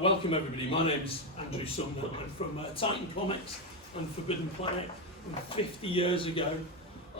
Welcome everybody, my name is Andrew Sumner. I'm from Titan Comics and Forbidden Planet. And 50 years ago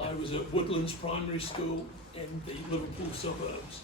I was at Woodlands Primary School in the Liverpool suburbs,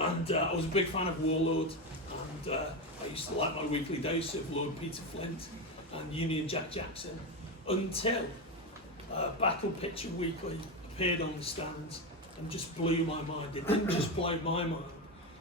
and I was a big fan of Warlord, and I used to like my weekly dose of Lord Peter Flint and Union Jack Jackson until Battle Picture Weekly appeared on the stands and just blew my mind. It didn't just blow my mind,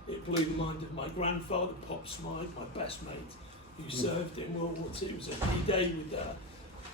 it blew the mind of my grandfather, Pop Smythe, my best mate, who served in World War II. He was at D-Day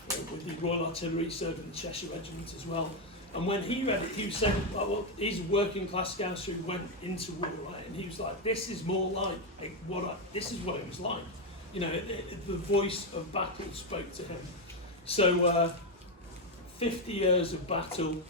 with the Royal Artillery, served in the Cheshire Regiment as well. And when he read it, he was saying, well, he's a working class scouser who went into war, right? And he was like, this is more like this is what it was like. You know, the voice of battle spoke to him. So 50 years of battle,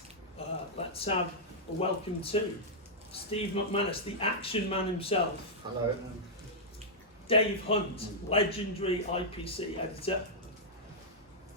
let's have a welcome to Steve MacManus, the action man himself. Hello. Dave Hunt, legendary IPC editor.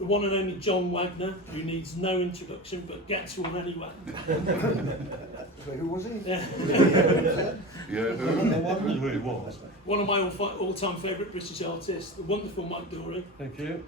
The one and only John Wagner, who needs no introduction, but gets one anyway. Who was he? Yeah, who he was. One of my all-time favourite British artists, the wonderful Mike Dorey. Thank you.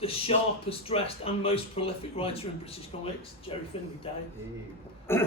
The sharpest dressed and most prolific writer in British comics, Gerry Finley-Day.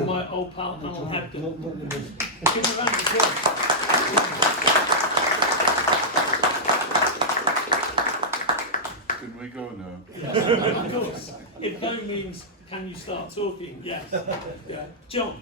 My old pal, Alan Hebden. Give him a round of applause. Can we go now? Yes, of course. If no means, can you start talking? Yes. Yeah. John,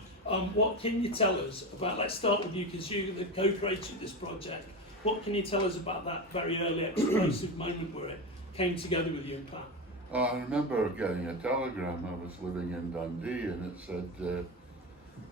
what can you tell us about, let's start with you because you co-created this project. What can you tell us about that very early explosive moment where it came together with you and Pat? I remember getting a telegram. I was living in Dundee and it said,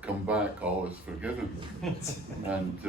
come back, all is forgiven. And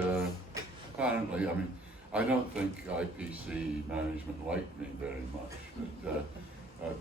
apparently, I mean, I don't think IPC management liked me very much, but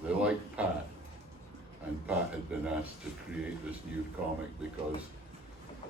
they liked Pat, and Pat had been asked to create this new comic because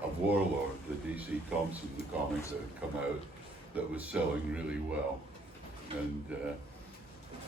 of Warlord, the DC Thompson, the comic that had come out that was selling really well, and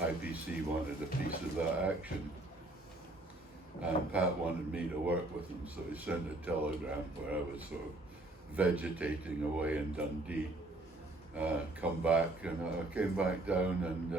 IPC wanted a piece of that action, and Pat wanted me to work with him, so he sent a telegram where I was sort of vegetating away in Dundee. Come back, and I came back down, and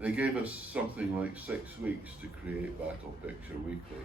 they gave us something like 6 weeks to create Battle Picture Weekly.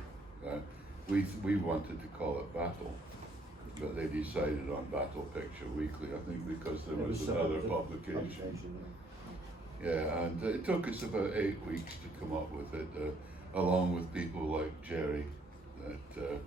We wanted to call it Battle, but they decided on Battle Picture Weekly, I think because there was another publication. Yeah, and it took us about 8 weeks to come up with it, along with people like Gerry that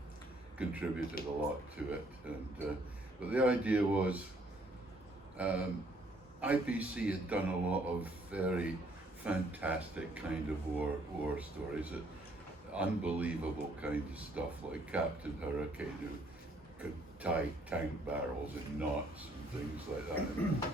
contributed a lot to it. And but the idea was, IPC had done a lot of very fantastic kind of war stories, unbelievable kind of stuff like Captain Hurricane, who could tie tank barrels in knots and things like that. And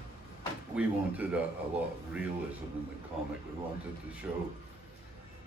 we wanted a lot of realism in the comic. We wanted to show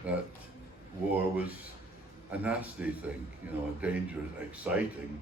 that war was a nasty thing, you know, dangerous, exciting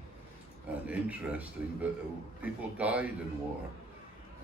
and interesting, but people died in war.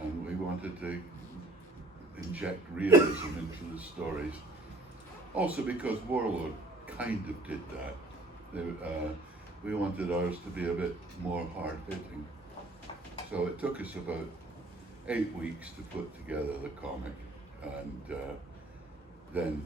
And we wanted to inject realism into the stories. Also because Warlord kind of did that. We wanted ours to be a bit more hard-hitting. So it took us about 8 weeks to put together the comic. And then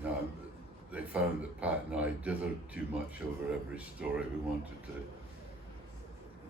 they found that Pat and I dithered too much over every story. We wanted to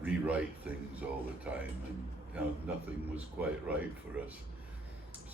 rewrite things all the time, and you know, nothing was quite right for us.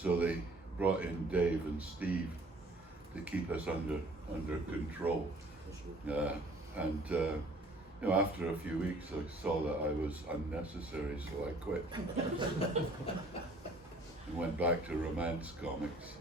So they brought in Dave and Steve to keep us under control. And you know, after a few weeks, I saw that I was unnecessary, so I quit. And went back to romance comics,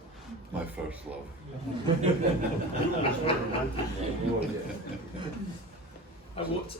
my first love.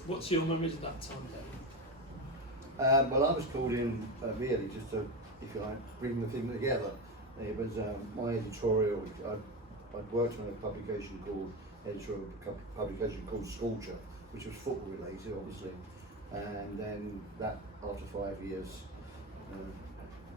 What's your memories of that time, Dave? Well, I was called in really just to, if you like, bring the thing together. It was my editorial. I'd worked on a publication called Scorcher, which was football related, obviously. And then that, after 5 years,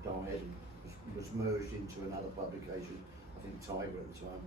died and was merged into another publication, I think Tiger at the time.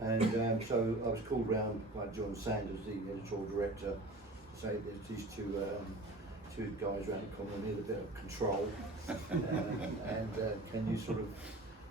And so I was called round by John Sanders, the editorial director, to say that these two two guys around the corner need a bit of control, and can you sort of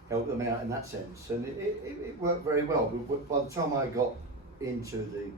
help them out in that sense? And it worked very well. But by the time I got into the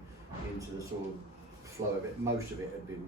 sort of flow of it, most of it had been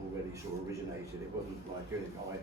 already sort of originated. It wasn't like anything. I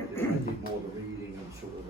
did more the reading and sort of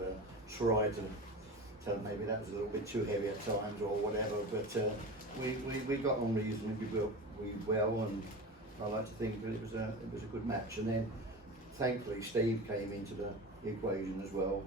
try to tell them maybe that was a little bit too heavy at times or whatever. But we got on reasonably well, and I like to think that it was a good match. And then thankfully Steve came into the equation as well,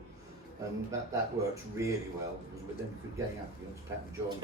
and that worked really well, because with them could gang up against Pat and John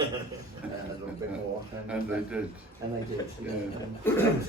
a little bit more. And they did. And they did. Yeah. And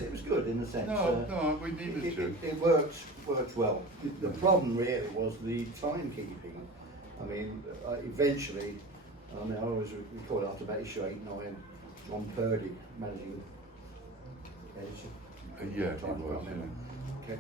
it was good in the sense. No, we needed to. It worked well. The problem really was the timekeeping. I mean, eventually, I always recall after about issue 8, 9, John Purdy, managing editor, Yeah, he was.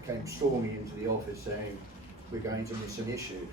came storming into the office saying, "We're going to miss an issue.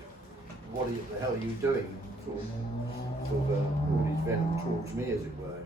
What the hell are you doing?" Sort of all his venom towards me, as it were.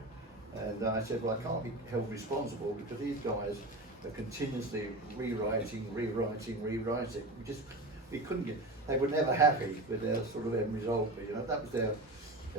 And I said, "Well, I can't be held responsible because these guys are continuously rewriting. We couldn't get. They were never happy with their sort of end result. But, you know, that was they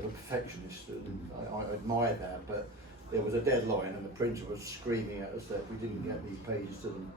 were perfectionists, and I admired that. But there was a deadline, and the printer was screaming at us that we didn't get these pages to them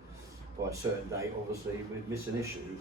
by a certain date. Obviously, we'd miss an issue,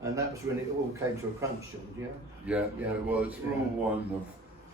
and that was when it all came to a crunch. Yeah. Yeah. Well, it's rule 1 of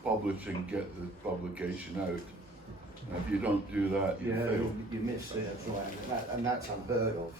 publishing: get the publication out. And if you don't do that, you fail. You miss it. That's right, and that's unheard of.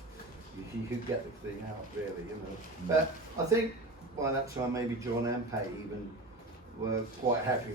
You get the thing out, really, you know. But I think by that time, maybe John and Pat even were quite happy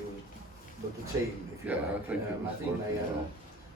with the team, if you like. I think it was I think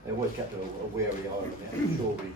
they always kept a wary eye on it. I'm sure we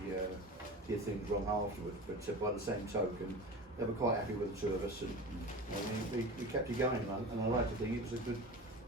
did things wrong afterwards, but by the same token, they were quite happy with the two of us, and I mean, we kept it going. And I like to think it was a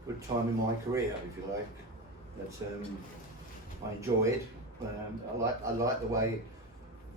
good time in my career, if you like. That I enjoyed. I like the way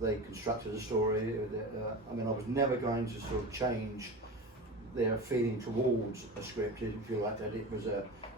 they constructed the story. I mean, I was never going to sort of change their feeling towards a script, if you like, that it was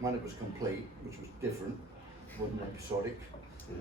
when it was complete, which was different, wasn't episodic,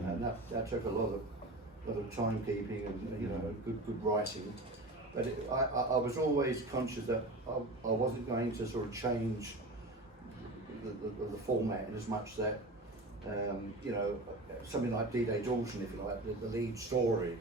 and that took a lot of timekeeping and, you know, good writing. But I was always conscious that I wasn't going to sort of change the format in as much that you know, something like D-Day Dawson, if you like, the lead story,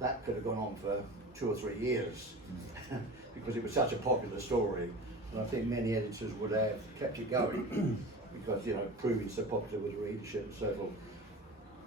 that could have gone on for 2 or 3 years because it was such a popular story, and I think many editors would have kept it going because, you know, proving so popular with readership and so forth.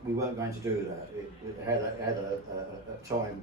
We weren't going to do that. It had a time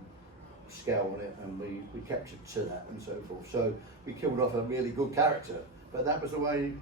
scale on it, and we kept it to that and so forth. So we killed off a really good character, but that was the way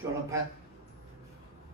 John and Pat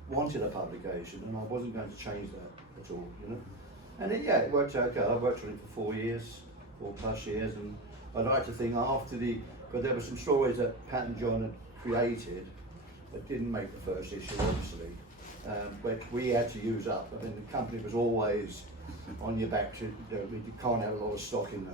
wanted a publication, and I wasn't going to change that at all, you know. And it worked out okay. I worked on it for 4+ years, and I'd like to think because there were some stories that Pat and John had created that didn't make the first issue, obviously, but we had to use up. I mean, the company was always on your back. You can't have a lot of stock in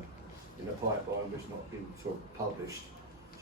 the pipeline which not been sort of published,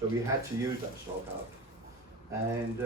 so we had to use that stock up, and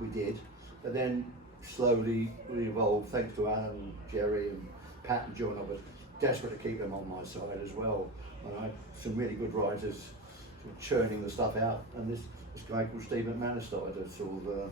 we did. But then slowly we evolved, thanks to Alan, Gerry and Pat and John. I was desperate to keep them on my side as well. And I had some really good writers sort of churning the stuff out. And this guy called Steve MacManus started to sort of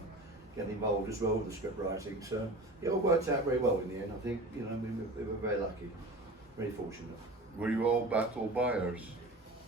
get involved as well with the script writing. So it all worked out very well in the end. I think, you know, we were very lucky, very fortunate. Were you all battle buyers?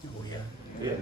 Oh yeah. Yeah.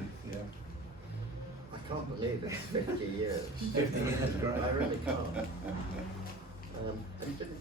I can't believe it's 50 years. 50 years, great. I really can't. And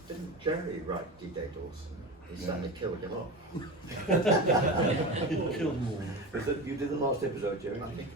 didn't Gerry write D-Day Dawson? He certainly killed him off. Killed more. You did the last episode, Gerry? I think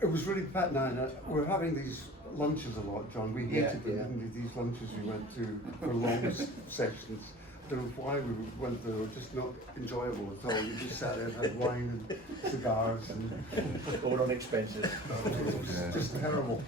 It was really Pat and I were having these lunches a lot, John. We hated them, Yeah. didn't we? These lunches we went to for long sessions. I don't know why we went there, they were just not enjoyable at all. You just sat there and had wine and cigars and All on expenses. it was just terrible.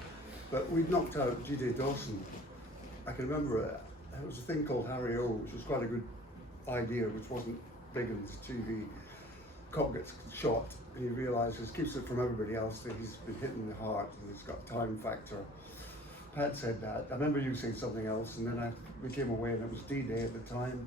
But we knocked out D-Day Dawson. I can remember it was a thing called Harry O, which was quite a good idea, which wasn't big in this TV. Cop gets shot and he realises, keeps it from everybody else, that he's been hit in the heart and he's got time factor. Pat said that. I remember you saying something else, and then we came away and it was D-Day at the time,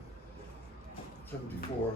74.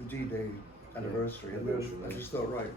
the D-Day anniversary, and then I just thought, right,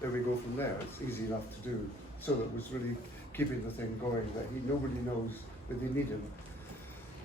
there we go from there. It's easy enough to do. So that was really keeping the thing going, that nobody knows that they need him.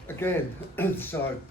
Again, some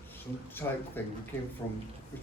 type thing we came from, which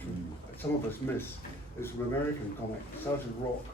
some of us miss, is from American comic. Sergeant Rock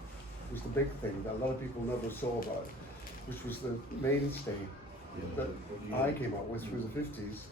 was the big thing that a lot of people never saw about, which was the mainstay that I came up with through the 50s.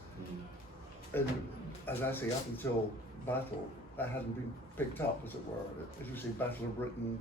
And as I say, up until Battle, that hadn't been picked up, as it were. As you say, Battle of Britain,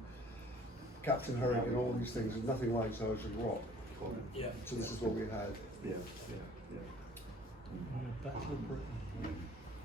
Captain Hurricane, all these things, and nothing like Sergeant Rock. Yeah. So this is what we had. Battle of Britain.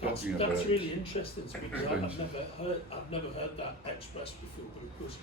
That's Talking about really interesting to me, because I've never heard that expressed before. But of course,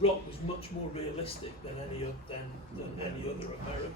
Rock was much more realistic than any other American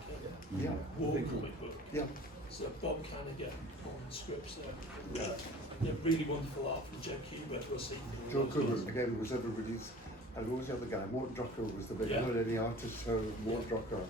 war comic book. Yeah. So Bob Cannigan on scripts there. Yeah, really wonderful art from Joe Kubert, Rusty. Joe Kubert, again, was everybody's, and what was the other guy? Mort Drucker was the big, Yeah. not any artist, so Mort Drucker.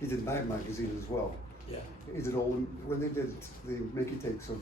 He did Mad Magazine as well. Yeah, He did all, when they did the Mickey takes of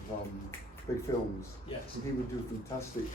big films, yes. he would do fantastic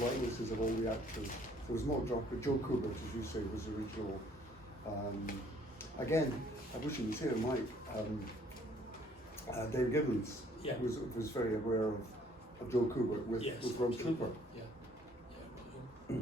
likenesses of all the actors. So it was Mort Drucker, Joe Kubert, as you say, was the original. Again, I wish he was here, Mike. Dave Gibbons was very aware of Joe Kubert with Road Trooper. Yeah.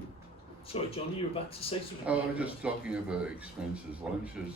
Sorry, John, you were about to say something. Oh, I'm just talking about expenses, lunches.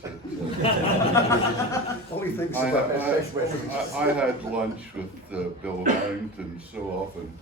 All he thinks I, about I, is fresh I had lunch with Bill Harrington so often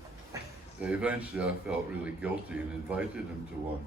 that eventually I felt really guilty and invited him to one.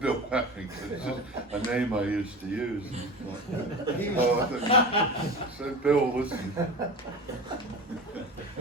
Bill Harrington, it's just a name I used to use. Said, Bill, listen.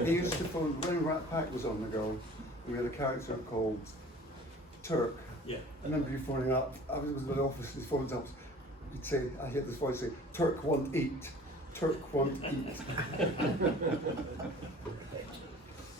He used to phone, when Rat Pack was on the go, we had a character called Turk. Yeah. I remember you phoning up, I was in the office, he phones up, he'd say, I hear this voice say, Turk won't eat, Turk won't eat.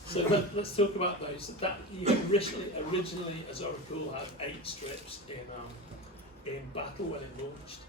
So let's talk about those. That you originally, as I recall, had 8 strips in Battle when it launched.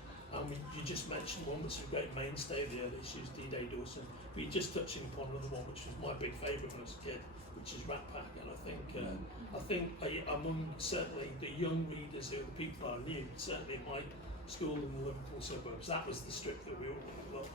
You just mentioned one that's a great mainstay of the early issues, D-Day Dawson. But you're just touching upon another one, which was my big favourite when I was a kid, which is Rat Pack. And I think among certainly the young readers who are the people I knew, certainly in my school in the Liverpool suburbs, that was the strip that we all loved.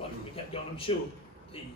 Right when we kept going, I'm sure the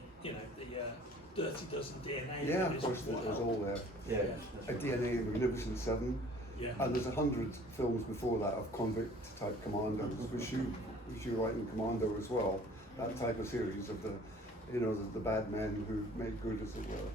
Dirty Dozen DNA. Yeah, of course, there's all there. Yeah. A DNA, Magnificent Seven. Yeah. And there's 100 films before that of convict type commandos, which you write in Commando as well. That type of series of the bad men who make good, as it were.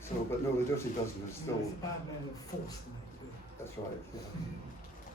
So, but no, the Dirty Dozen is still. It's the bad men who forced them to do it. That's right. Yeah.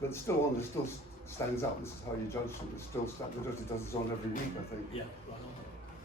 But it's still on. It still stands up. This is how you judge them. It's still the Dirty Dozen's on every week, I think. Yeah, right on.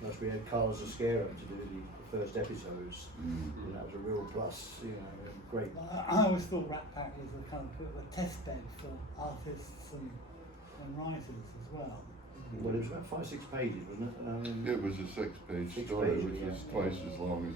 Plus we had Carlos Osquero to do the first episodes, and that was a real plus, great. I always thought Rat Pack was a kind of a test bed for artists and writers as well. Well, it was about 5-6 pages, wasn't it? It was a 6-page Six story, pages, which yeah. was twice as long as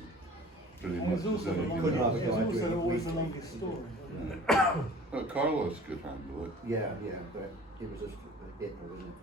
pretty And much it was also as the any couldn't have longest, a guy it was doing also it always the weekly. longest story. wasn't it? Well, Carlos could handle it. Yeah, but it was a hit, wasn't it?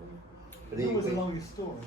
But It was the longest story.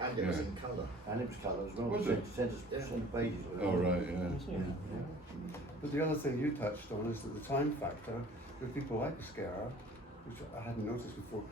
And it was in colour. And it was colour as well. Was it? Centre pages. wasn't it? Oh, right, yeah. Yeah. But the other thing you touched on is that the time factor with people like Osquero, which I hadn't noticed before.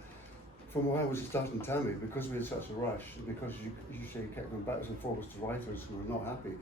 From when I was starting Tammy, because we had such a rush, and because you say kept going backwards and forwards to writers who were not happy,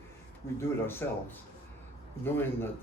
we do it ourselves, knowing that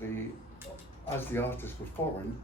as the artists were foreign,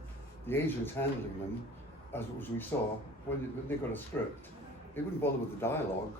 the agents handling them, as we saw, when they got a script, they wouldn't bother with the dialogue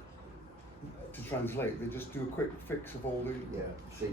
to translate. They just do a quick fix of all the.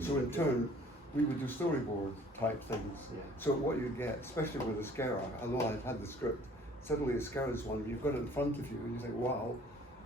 So in turn, we would do storyboard type things. Yeah. So what you get, especially with Osquero, although I had the script, suddenly Osquero's one, you've got it in front of you, and you think, wow,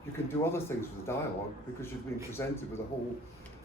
you can do other things with the dialogue because you've been presented with a whole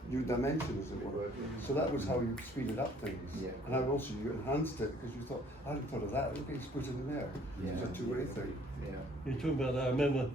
new dimension, as it were. So that was how you speeded up things. Yeah. And how also you enhanced it because you thought, I hadn't thought of that. Look, he's put it in there. Yeah. It's a two-way thing. Yeah. You're talking about that. I remember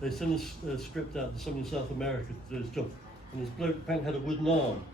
they sent a script out to someone in South America to do his job, and this bloke apparently had a wooden arm,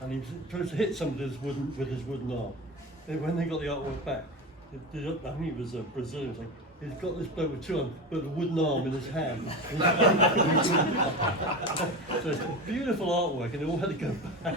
and he was supposed to hit somebody with his wooden arm. And when they got the artwork back, I think he was Brazilian, like, he's got this bloke with two arms, but a wooden arm in his hand. So it's beautiful artwork, and it all had to go back.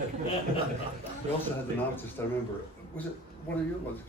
We also had an artist, I remember, was it one of your ones,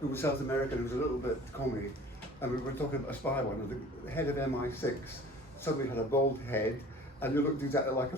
who was South American, who was a little bit comic, and we were talking about a spy one, and the head of MI6 suddenly had a bald head, and you looked exactly like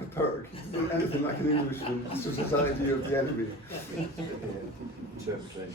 a Turk, anything like an Englishman, society of the enemy. Interpretation.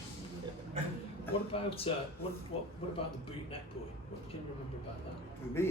What about what about the bootneck boy? What can you remember about that? For me,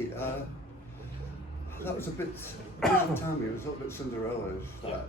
that was a bit of Tammy, it was a little bit Cinderella-ish, that.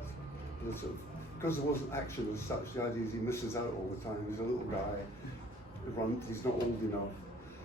Because there wasn't action as such, the idea is he misses out all the time. He's a little guy, he's not old enough.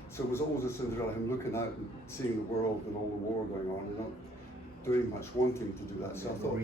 So it was always a Cinderella, him looking out and seeing the world and all the war going on and not doing much, wanting to do that. So I thought,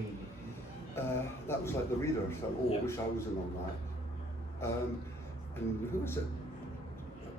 that was like the reader. So I wish I was in on that. And who was it?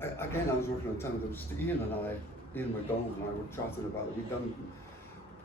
Again, I was working on time. There was Ian MacDonald and I were chatting about it. We'd done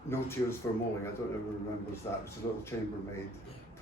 No Tears for Molly. I don't know who remembers that. It was a little chambermaid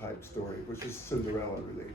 type story, which is Cinderella really.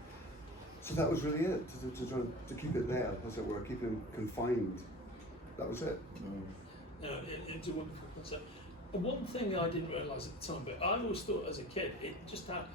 So that was really it, to keep it there, as it were, keep him confined. That was it. No, it's a wonderful concept. One thing I didn't realise at the time, but I always thought as a kid, it just had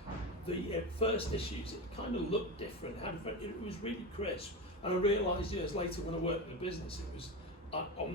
the first issues. It kind of looked different. It was really crisp, and I realised years later when I worked in a business, it was.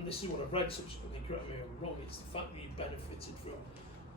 This is what I've read subsequently. Correct me if I'm wrong. It's the fact that you benefited from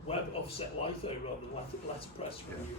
web offset litho rather than letterpress when you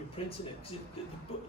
were printing it. Because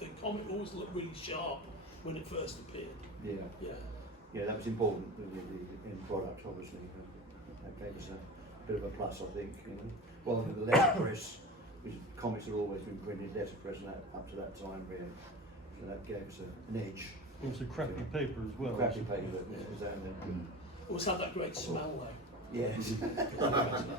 the comic always looked really sharp when it first appeared. Yeah, that was important in the end product, obviously. That gave us a bit of a plus, I think. You know, well, the letterpress, which comics have always been printed letterpress up to that time, really. So that gave us an edge. It was a crappy paper as well. Crappy paper, was that then? Always had that great smell though. Yes.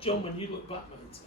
John, when you look back, mate,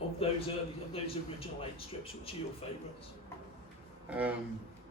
of those original 8 strips, which are your favourites?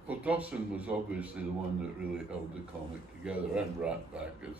Well, Dawson was obviously the one that really held the comic together, and Ratbackers.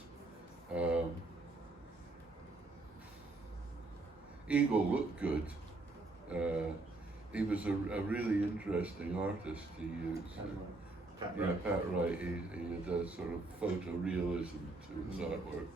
Eagle looked good. He was a really interesting artist to use. Pat Wright. He had a sort of photorealism to his artwork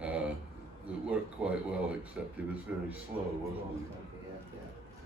that worked quite well, except he was very slow, wasn't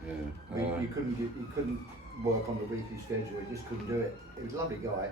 he? You couldn't work on the weekly schedule. He just couldn't do it. He was a lovely guy,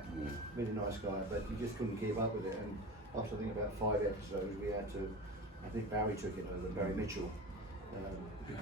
really nice guy, but you just couldn't keep up with it. And after I think about 5 episodes, we had to. I think Barry took it over, Barry Mitchell.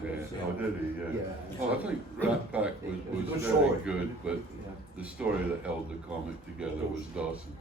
Did he? Yeah. Well, I think Ratback was story. very good, but the story that held the comic together was Dawson.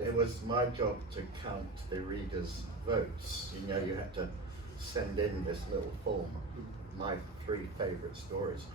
It was my job to count the readers' votes. You know, you had to send in this little form, my 3 favourite stories,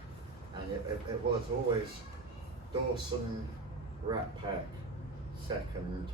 and it was always Dawson, Ratpack second,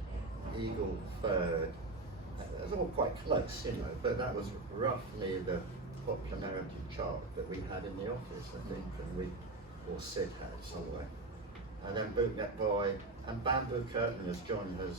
Eagle third. It was all quite close, you know, but that was roughly the popularity chart that we had in the office, I think, or Sid had somewhere. And then Bootneck Boy and Bamboo Curtain, as John has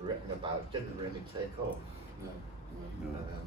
written about, didn't really take off. No.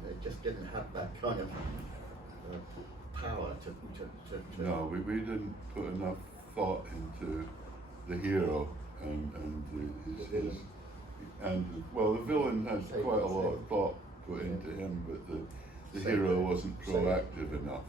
It just didn't have that kind of power to No, we didn't put enough thought into the hero and well, the villain has quite a lot of thought put into him, but the hero wasn't proactive enough.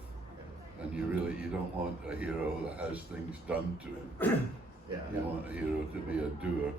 And you don't want a hero that has things done to him. You want a hero to be a doer.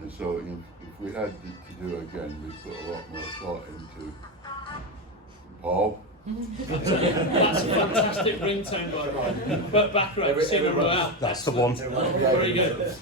And so if we had to do again, we put a lot more thought into Paul. That's a fantastic ringtone, by the way. But background singer Royale. That's the one. Very good.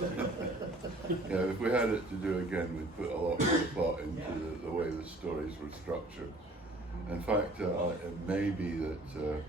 Yeah, if we had it to do again, we'd put a lot more thought into the way the stories were structured. In fact, it may be that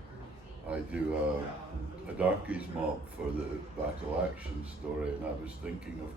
I do a Darkie's mob for the battle action story, and I was thinking of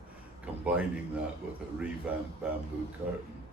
combining that with a revamped Bamboo Curtain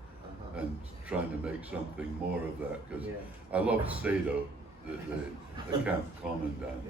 and trying to make something more of that, because I loved Sado, the camp commandant.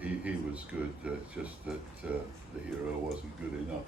He was good, just that the hero wasn't good enough.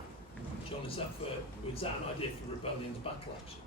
John, is that an idea for Rebellion's battle action?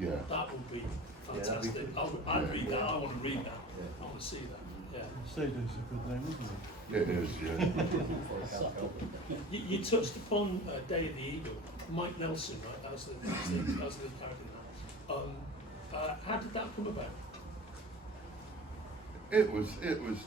Yeah. That would be fantastic. I'd read that. I want to read that. I want to see that. Yeah. Sage is a good name, isn't it? It is, yeah. You touched upon Day of the Eagle. Mike Nelson, right? That was the character in that. How did that come about? It was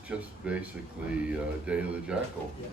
just basically Day of the Jackal, Yeah.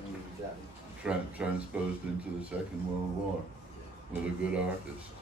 Exactly. transposed into the Second World War with a good artist.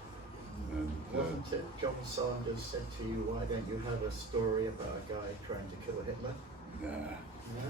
And Wasn't it John Sanders said to you, why don't you have a story about a guy trying to kill Hitler? nah. Yeah.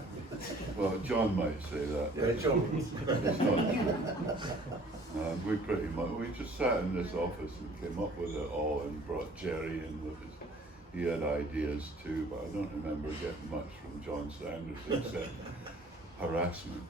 Well, John might say that. Yeah, John. It's not true. We pretty much, we just sat in this office and came up with it all and brought Gerry in with his, he had ideas too, but I don't remember getting much from John Sanders except harassment.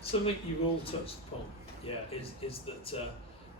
Something you've all touched upon, yeah, is that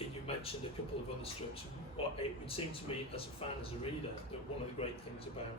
you mentioned a couple of other strips. What it would seem to me as a fan, as a reader, that one of the great things about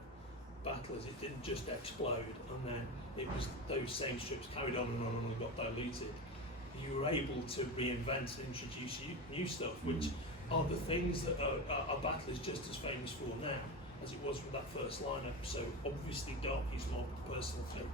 Battle is it didn't just explode and then it was those same strips carried on and got diluted. You were able to reinvent and introduce new stuff, which are the things that our Battle is just as famous for now as it was with that first lineup. So obviously Darkie's more personal favourite,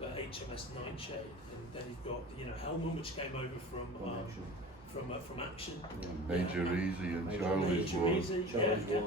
but HMS Nightshade, and then you've got Hellman, which came over from Action. Major Eazy and Charlie's War.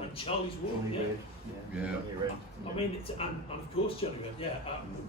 And Charlie's War, Johnny Yeah. Johnny Red. I mean, and of course Johnny Red,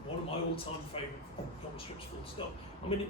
one of my all-time favourite comic strips, full stop. I mean,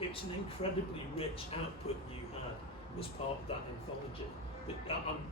it's an incredibly rich output you had as part of that anthology,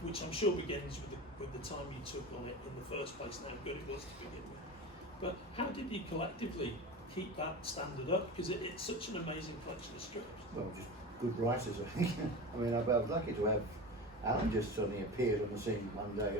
which I'm sure begins with the time you took on it in the first place and how good it was to begin with. But how did you collectively keep that standard up? Because it's such an amazing collection of strips. Well, just good writers, I think. I mean, I was lucky to have Alan just suddenly appeared on the scene one day.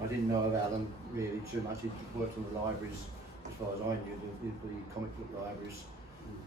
I didn't know of Alan really too much. He worked in the libraries, as far as I knew, the comic book libraries.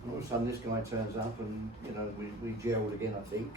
And all of a sudden, this guy turns up, and we gelled again, I think,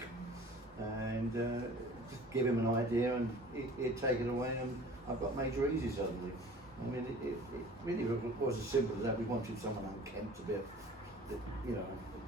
and just give him an idea, and he'd take it away, and I've got Major Eazy suddenly. I mean, it really was as simple as that. We wanted someone unkempt, a bit,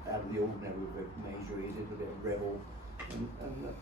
out of the ordinary, with a Major Eazy, a bit of rebel, and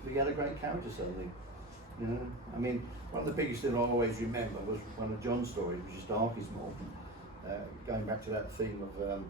we had a great character suddenly. I mean, one of the biggest things I always remember was one of John's stories, which is Darkie's Mob, going back to that theme of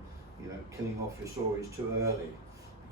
killing off your stories too early,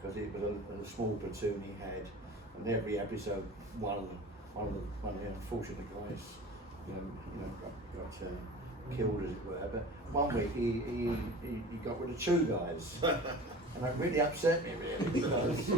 because it was a small platoon he had, and every episode one of the unfortunate guys got killed, as it were. But one week he got rid of 2 guys. And that really upset me, really, because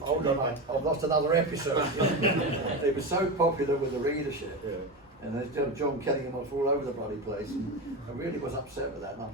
hold on, I've lost another episode. It was so popular with the readership, and there's John killing him off all over the bloody place. And I really was upset with that. And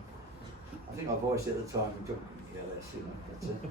I think I voiced it at the time, and John couldn't care less, but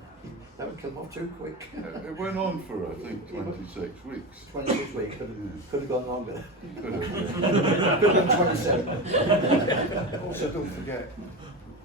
that would come off too quick. It went on for, I think, 26 weeks. 26 weeks, could have gone longer. Could have. Could have been 27. Also, don't forget,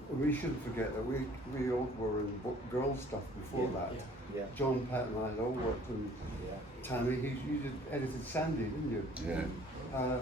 we shouldn't forget that we all were in girl stuff before that. Yeah. John, Pat and I all worked in Tammy. You edited Sandy, didn't you? Yeah.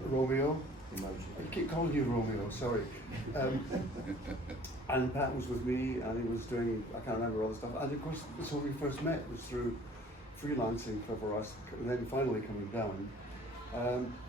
Romeo. Emoji. I keep calling you Romeo, sorry. And Pat was with me, and he was doing, I can't remember all the stuff. And of course, that's how we first met, was through freelancing for us, and then finally coming down.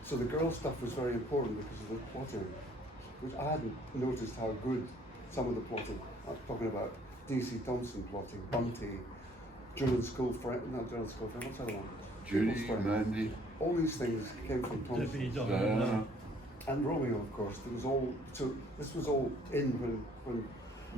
So the girl stuff was very important because of the plotting, which I hadn't noticed how good some of the plotting, I was talking about DC Thompson plotting, Bunty, German School Friend, not German School Friend, what's the other one? Judy, People's Friend. Mandy. All these things came from Thompson. Debbie, Diana. Donna, And Romeo, of course. It was all, so this was all in when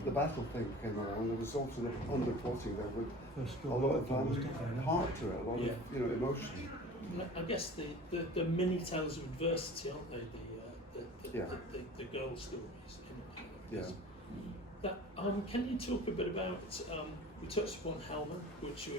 the battle thing came around. There was also the underplotting there with first a lot of story. heart to it, a lot of emotion. I guess the mini tales of adversity, aren't they? The girl stories. Yeah. That can you talk a bit about? We touched upon Hellman, which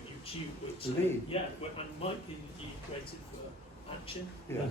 Me? yeah, and Mike you created for Action. Yeah.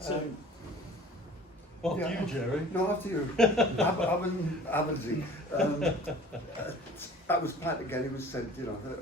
So After Yeah. you, Gerry. No, after you. Abenzi. That was Pat again. He was said,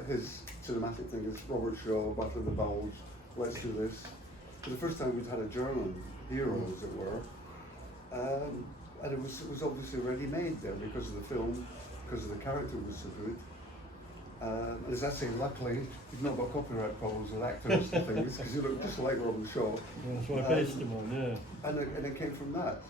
his cinematic thing is Robert Shaw, Battle of the Bulge. Let's do this. For the first time, we'd had a German hero, as it were, and it was obviously already made there because of the film, because of the character was so good. And as I say, luckily, you've not got copyright problems with actors and things, because you look just like Robin Shaw. That's what I based him on, yeah. And it came from that.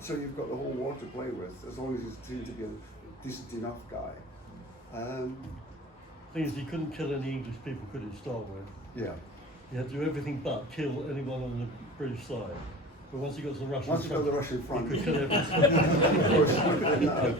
So you've got the whole war to play with, as long as you seem to be a decent enough guy. Thing is, he couldn't kill any English people, could he, to start with? Yeah. He had to do everything but kill anyone on the British side. But once he got to the Russian Once you got front, the Russian front, he could kill everyone. of course, look at him now.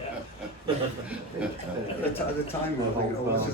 At the time, I think it was a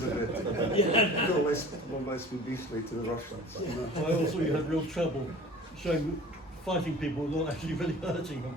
bit less beastly to the Russians. I also you had real trouble showing fighting people not actually really hurting them.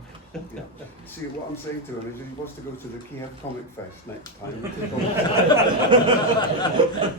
Yeah. See, what I'm saying to him is, if he wants to go to the Kiev Comic Fest next time,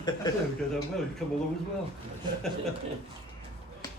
There we go down well, you come along as well.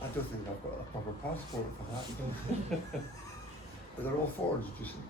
I don't think I've got a proper passport for that. But they're all forged, you see.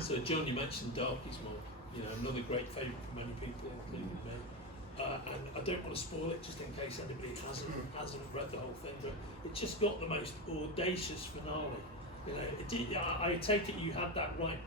So John, you mentioned Darkie's Mom, you know, another great favourite for many people, including me. And I don't want to spoil it just in case anybody hasn't read the whole thing, but it just got the most audacious finale. You know, it did, I take it you had that right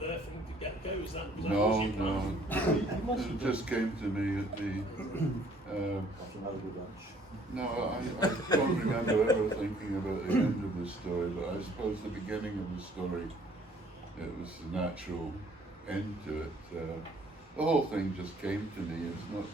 there from the get-go. Was that No, was your no. plan? It just came to me at the. After another good lunch. No, I don't remember ever thinking about the end of the story, but I suppose the beginning of the story, it was the natural end to it. The whole thing just came to me. It's not.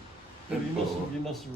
You must have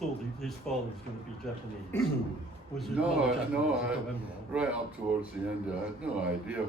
thought that his father was going to be Japanese. Was his No, mother Japanese? no, I can't remember now. right up towards the end, I had no idea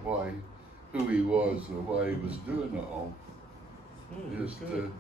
who he was or why he was doing it all. Oh, Just, good.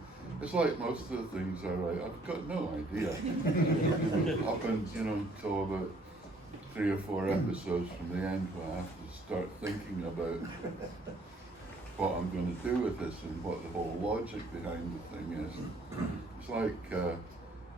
it's like most of the things I write, I've got no idea. Up until about 3 or 4 episodes from the end, where I have to start thinking about what I'm going to do with this and what the whole logic behind the thing is. It's like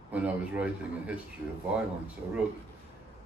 when I was writing a history of violence,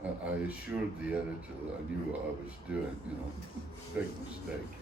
I assured the editor that I knew what I was doing, big mistake.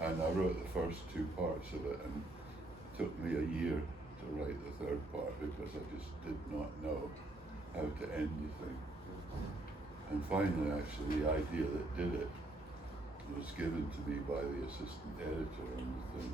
And I wrote the first 2 parts of it, and it took me a year to write the 3rd part because I just did not know how to end the thing. And finally, actually, the idea that did it was given to me by the assistant editor on the thing,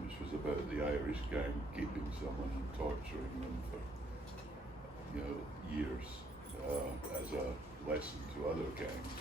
which was about the Irish gang keeping someone and torturing them for years as a lesson to other gangs,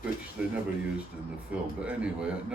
which they never used in the film. But anyway, I'd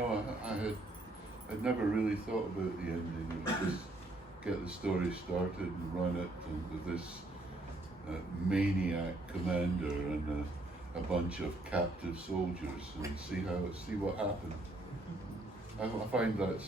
never really thought about the ending. It was just get the story started and run it, and with this maniac commander and a bunch of captive soldiers, and see what happened. I find it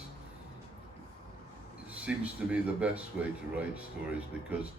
seems to me the best way to write stories, because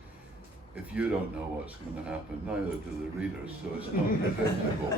if you don't know what's going to happen, neither do the readers, so it's not predictable.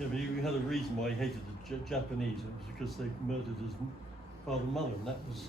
Yeah, but you had a reason why he hated the Japanese. It was because they murdered his father and mother, and that was,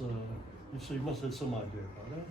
so you must have some idea about that.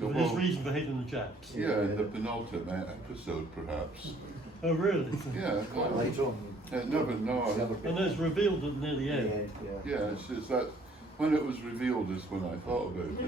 But his reason for hating the Japs. Yeah, in the penultimate episode, perhaps. Oh, really? Yeah, Quite late on. never know. And it's revealed at near the end. Yeah, it's that when it was revealed is when I thought about it.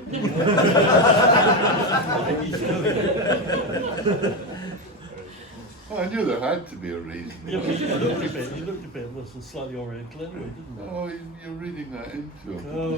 Well, I knew there had to be a reason. Yeah, but he looked a bit less than slightly oriental anyway, didn't he? Oh, you're reading that into him. Oh,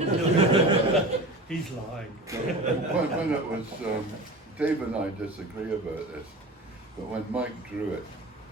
he's lying. When it was, Dave and I disagree about this, but when Mike drew it,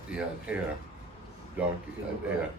he had hair. Darkie had hair.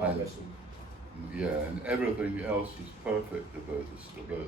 And, yeah, and everything else was perfect about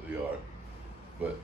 the art, but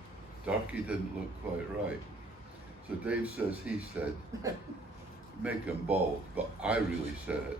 Darkie didn't look quite right. So Dave says he said, make him bald, but I really said it.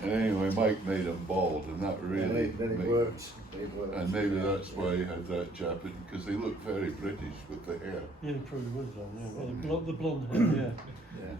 And anyway, Mike made him bald, and that really It worked. And maybe that's why he had that Japanese, because they look very British with the hair. Yeah, it probably was on, yeah. Well, the blonde hair, yeah.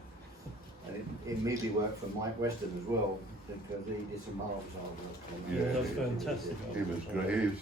And it maybe worked for Mike Weston as well, because he did some marvellous artwork. Yeah, that's fantastic. He was great. He was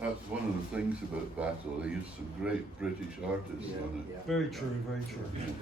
that's one of the things about Battle. They used some great British artists on it. Very true, very true. Yeah.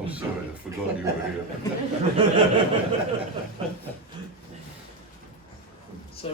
Oh, sorry, I forgot you were here. So,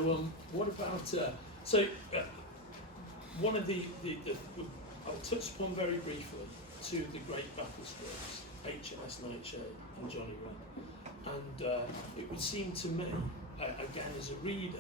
what about, one of I'll touch upon very briefly 2 of the great battle scripts, HMS HMS Nightshade and Johnny Red. And it would seem to me, again as a reader,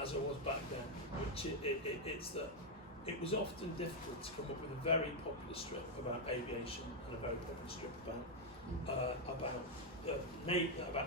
as I was back then, which it's that it was often difficult to come up with a very popular strip about aviation and a very popular strip about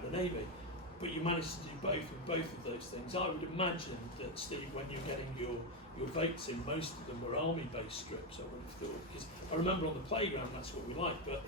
the Navy. But you managed to do both of those things. I would imagine that, Steve, when you're getting your votes in, most of them were army-based strips, I would have thought. Because I remember on the playground, that's what we liked. But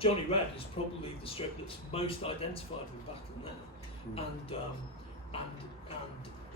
Johnny Red is probably the strip that's most identified with Battle now. And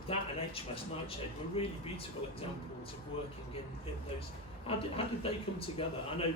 that and HMS Nightshade were really beautiful examples of working in those. How did they come together? I know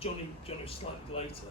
Johnny was slightly later.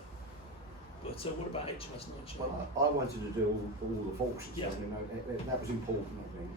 But what about HMS Nightshade? Well, I wanted to do all the forces. Yeah. You know, that was important, I think.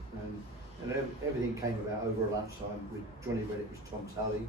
And everything came about over lunchtime with Johnny Red. It was Tom Tully,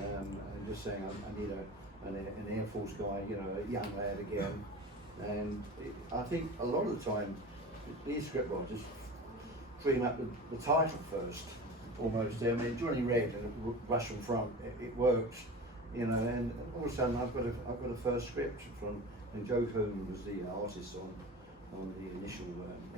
and just saying I need an Air Force guy, you know, a young lad again. And I think a lot of the time these script writers dream up the title first, almost. I mean, Johnny Red and Russian Front, it worked, you know. And all of a sudden I've got a first script from. And Joe Coon was the artist on the initial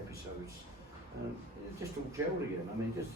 episodes. It just all gelled again. I mean, just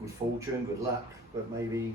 good fortune, good luck, but maybe,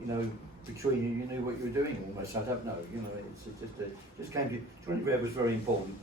you know, between you knew what you were doing almost. I don't know, you know, it just came to. Johnny Red was very important.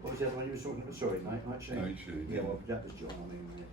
What was the other one you were talking about? Sorry, Nightshade? Nightshade. Yeah, well, that was John, I mean.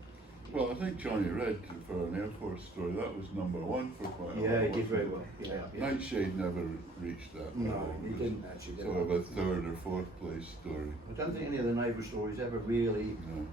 Well, I think Johnny Red, for an Air Force story, that was #1 for quite a while. Yeah, he did very well. Yeah. Nightshade never reached that No, level. he It was didn't actually. sort of a 3rd or 4th place story. I don't think any of the naval stories ever really No.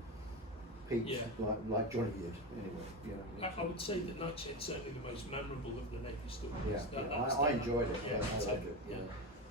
peaked Yeah. like Johnny did, anyway. You know, I would say that Nightshade's certainly the most memorable of the Navy stories. yeah, That I was enjoyed it. Yeah, I loved it. yeah.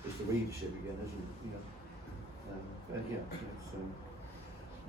It's the readership again, isn't it? You know. But yeah, it's,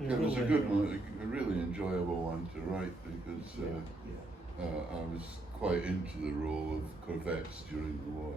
It was a good one, a really enjoyable one to write because yeah. I was quite into the role of corvettes during the war,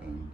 and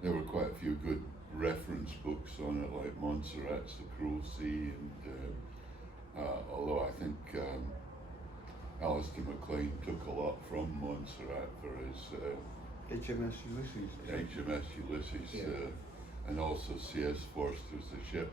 there were quite a few good reference books on it, like Montserrat's The Cruel Sea, and although I think Alistair MacLean took a lot from Montserrat for his HMS Ulysses. HMS Ulysses, Yeah. and also C.S. Forster's The Ship,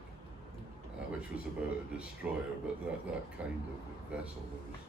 which was about a destroyer, but that kind of vessel, there was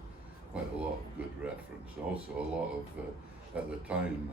quite a lot of good reference. Also a lot of, at the time,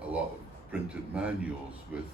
a lot of printed manuals with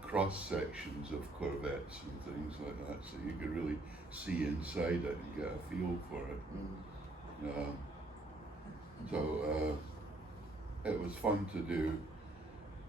cross sections of corvettes and things like that, so you could really see inside it and get a feel for it. So it was fun to do.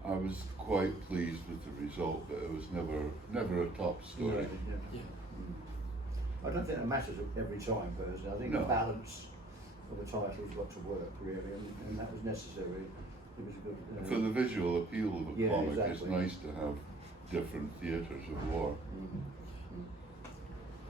I was quite pleased with the result, but it was never a top story. Yeah. I don't think it matters every time, personally. I think No. the balance of the title's got to work, really, and that was necessary. It was a good. For the visual appeal of a Yeah, comic, exactly. it's nice to have different theatres of war.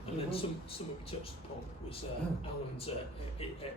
And then something we touched upon was Alan's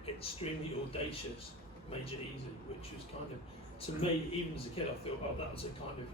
extremely audacious Major Eazy, which was kind of, to me, even as a kid, I thought, oh, that was a kind of,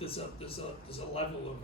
there's a level of,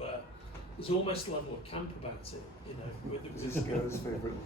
there's almost a level of camp about it, you know. It's Scarra's favourite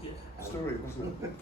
story, wasn't it?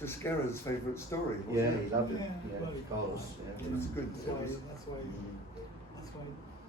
It's Scarra's favourite story, wasn't Yeah, it? he loved it. Yeah, Yeah, well, Carlos. Yeah. It's good. That's why he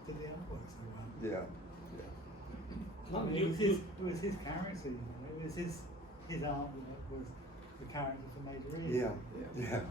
did the artwork so well. Yeah. I mean, it was his character, you know. It was his art that was the character for Major Eazy. Yeah.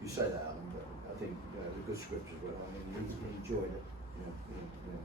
You say that, Alan, but I think it was a good script as well. I mean, he enjoyed it. Yeah.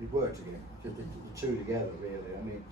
It worked again. Just the two together, really. I mean,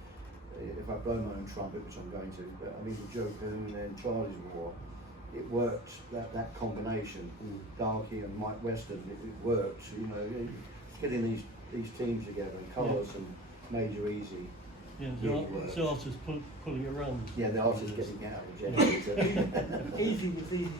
if I blow my own trumpet, which I'm going to, but I mean, the Joe Coon and Charlie's War, it worked. That combination, Darkie and Mike Weston, it worked. You know, getting these teams together, and Carlos and Major Eazy. Yeah, the artist pulling around. Yeah, the artist getting out of the generator. Easy was easy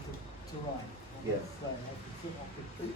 to write. Yeah.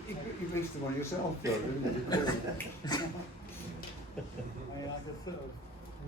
You reached them on yourself, though, didn't you? I just sort of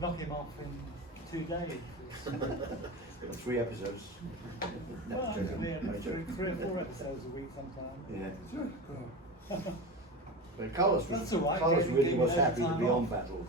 knock him off in 2 days. 3 episodes. Well, No, joke. 3 or 4 episodes a week sometimes. Yeah. But Carlos That's all right, Carlos getting really was loads of happy to time be off. on Battle.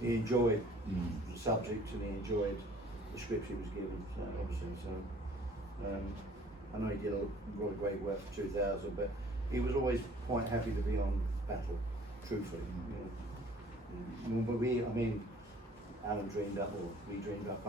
He enjoyed the subject and he enjoyed the script he was given, obviously. So, I know he did a lot of great work for 2000, but he was always quite happy to be on Battle, truthfully. You know. But Alan dreamed up, or we dreamed up,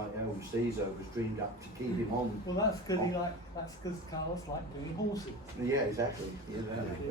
Caesar was dreamed up to keep him on. Well, that's because Carlos liked doing horses. Yeah, exactly. Yeah,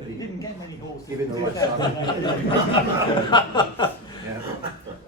He didn't get many horses. Give him the in right 2008. Yeah.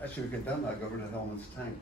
Actually, we could done that, got rid of Hellman's tank.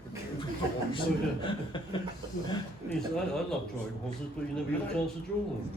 Yes, I love drawing horses, but you never get a chance to draw them.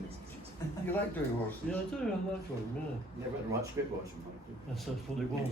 You like doing horses? Yeah, I do, I like drawing them, yeah. Never had the right script writing. That's what it was,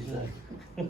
yeah.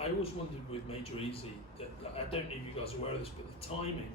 I always wondered with Major Eazy, that I don't know if you guys are aware of this, but the timing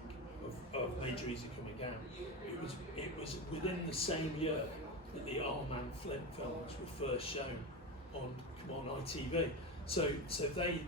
of Major Eazy coming out, it was within the same year that the Arman Flint films were first shown on ITV. So they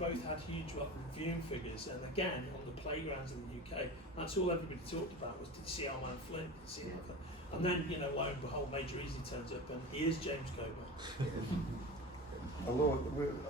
both had huge viewing figures, and again on the playgrounds in the UK, that's all everybody talked about was, did you see Arman Flint? Did you see that? And then, you know, lo and behold, Major Eazy turns up, and he is James Coburn. Although,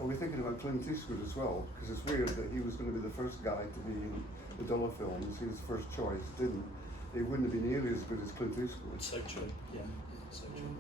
are we thinking about Clint Eastwood as well? Because it's weird that he was going to be the first guy to be in the Dollar films. He was first choice. Didn't. He wouldn't have been nearly as good as Clint Eastwood. So true, yeah, so true.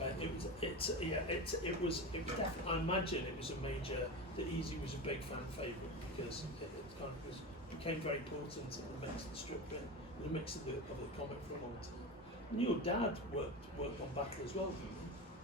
Yeah. It was definitely, I imagine it was a major, that Eazy was a big fan favourite because it kind of became very important in the mix of the strip bit, in the mix of the comic for a long time. And your dad worked on Battle as well, didn't he?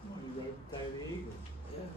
Well, he wrote Daily Eagle. Yeah.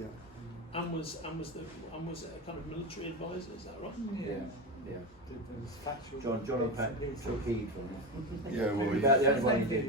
Yeah. And was a kind of military advisor, is that right? Yeah. There was factual John and Pat bits and took pieces. heed from him. Yeah, well, About the you, only one he did.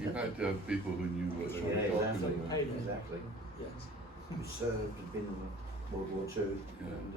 you had to have people who knew what they Yeah, were talking exactly. about. Exactly. Yes. He served, had been in World War II, Yeah. and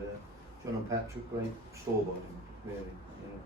John and Pat took great store by him, really. You know.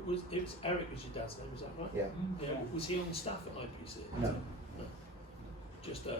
It was Eric was your dad's name, was that right? Yeah. Yeah. Was he on staff at IPC? No. Just an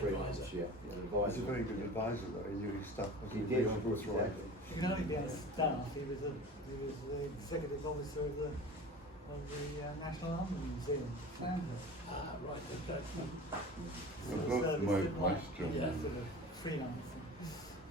Freelance, advisor. yeah. He was Advisor. a very good advisor though. He knew his stuff. He did, Exactly. exactly. You can only be on staff. He was the executive officer of the National Army Museum. Sandhurst. Ah, right, okay. Well, both Mike Maestro Yeah. and Sort of freelancing.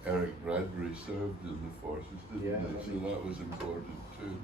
Eric Bradbury served in the forces, didn't Yeah, they? I So mean- that was important too.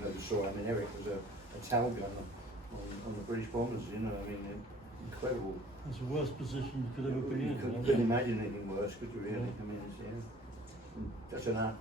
There's no story. I mean, Eric was a tail gunner on the British bombers, you know, I mean, incredible. It's the worst position you could ever be in. Couldn't imagine anything worse, could you really? I mean, it's, and such a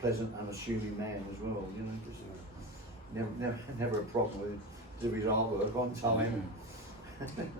pleasant, unassuming man as well, you know, just never a problem with his artwork on time.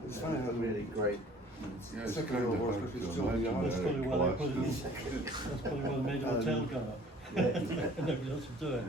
It's funny how really great. Yeah, it's Second kind World of War hard was to still imagine young. That's probably Eric why they put it in. Clapton. That's probably why they made him a tail gunner. And nobody else would do it.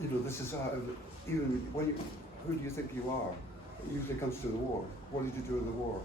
You know, this is how, even when who do you think you are? It usually comes to the war. What did you do in the war?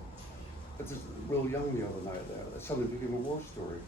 It's just Will Young the other night there. It suddenly became a war story.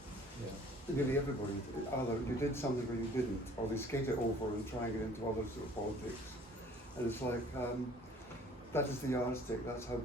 Nearly everybody, either you did something or you didn't, or they skate it over and try and get into other sort of politics. And it's like, that is the yardstick, that's how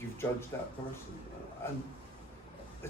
you've judged that person. And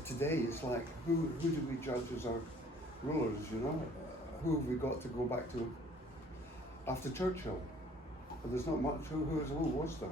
today it's like, who do we judge as our rulers, you know? Who have we got to go back to after Churchill? But there's not much, who was there?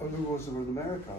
Or who was there in America?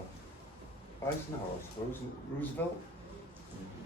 Eisenhower, I suppose, and Roosevelt?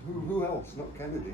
Who else? Not Kennedy.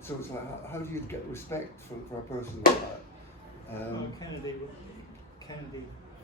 So it's like, how do you get respect for a person like that? Well, Kennedy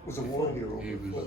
Was a war hero. He was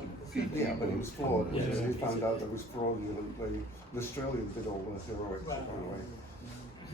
Yeah, but he was flawed. Yeah. He found out that was fraudulently. The Australians did all the heroics, Well, anyway.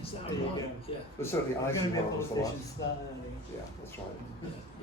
Is that There you right? go. Yeah. But certainly You're going to be a Eisenhower was the politician last. that early. Yeah, that's right.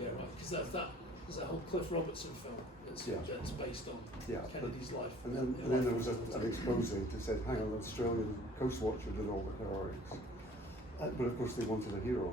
Yeah, right. Because there's that whole Cliff Robertson film that's based on Yeah, but- Kennedy's life. And then there was an expose that said, hang on, the Australian Coast Watcher did all the heroics. But of course they wanted a hero.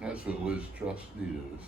That's what Liz Truss needed.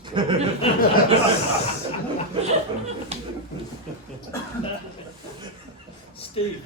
Steve,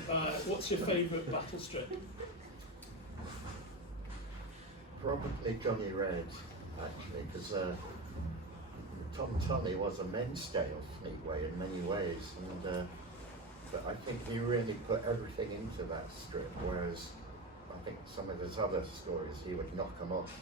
what's your favourite battle strip? Probably Johnny Red, actually, because Tom Tully was a mainstay of Fleetway in many ways, and but I think he really put everything into that strip, whereas I think some of his other stories he would knock them off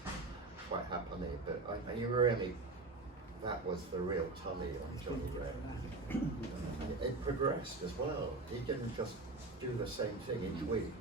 quite happily, but he really, that was the real Tully on Johnny Red. It progressed as well. He didn't just do the same thing each week.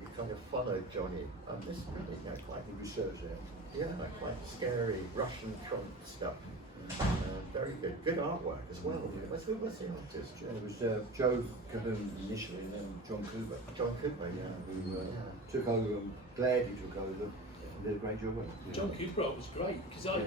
He kind of followed Johnny on this really, quite, He researched it. quite scary Russian front stuff. Very good. Good artwork as well. Who was the artist? It was Joe Cahoon initially, and then John Cooper. John Cooper, yeah. Who took over, and glad he took over, and did a great job with it. John Cooper was great because I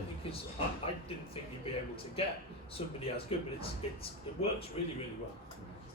didn't think you'd be able to get somebody as good, but it works really, really well.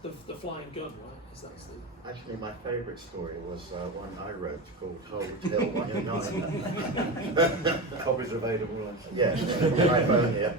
The flying gun, right? That's the... Actually, my favourite story was one I wrote called Hold Till 109. Copies available. Yes, I phone here.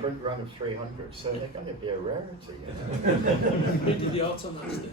Print run of 300, so they're going to be a rarity. Who did the art on that, Steve?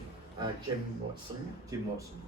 Jim Watson. Jim Watson.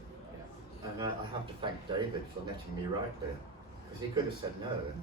And I have to thank David for letting me write there, because he could have said no,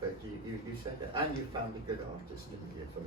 but you said it, and you found a good artist, didn't you? For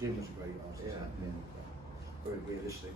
Jim was a great artist. Yeah. Very realistic.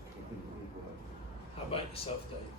How about yourself, Dave?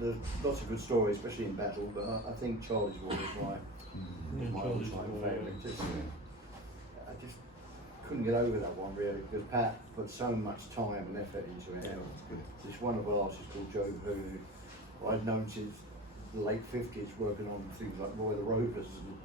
There's lots of good stories, especially in battle, but I think Charlie's War is my Charlie's all-time War, favourite. I just couldn't get over that one really, because Pat put so much time and effort into it. This one of ours is called Joe who I'd known since the late 50s, working on things like Roy the Rovers and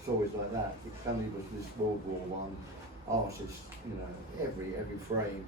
stories like that. It suddenly was this World War I artist, every frame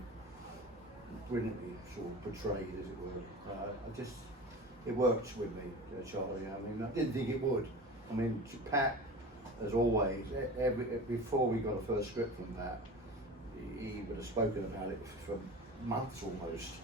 brilliantly sort of portrayed, as it were. It works with me, Charlie. I mean, I didn't think it would. I mean, Pat, as always, before we got a first script from Pat, he would have spoken about it for months almost,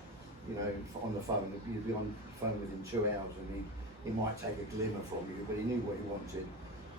on the phone. You'd be on the phone within 2 hours and he might take a glimmer from you, but he knew what he wanted.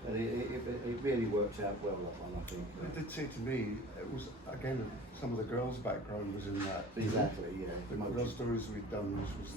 And it really worked out well, that one, I think. It did say to me, it was, again, some of the girls' background was in that. Exactly, yeah. The girl stories we'd done was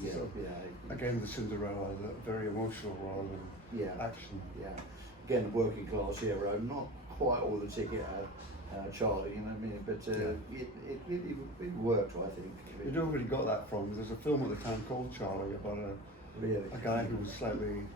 again, the Cinderella, the very emotional rather than action. Yeah. Again, working class hero, not quite all the ticket Charlie, you know what I mean? But it really worked, I think. You know where he got that from? There's a film at the time called Charlie about a guy who was slightly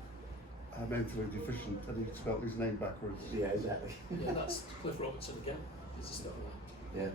mentally deficient, and he spelled his name backwards. Yeah, exactly. Yeah, that's Cliff Robertson again. It's the stuff like that. Yeah.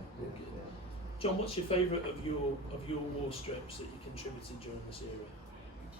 John, what's your favourite of your war strips that you contributed during this era?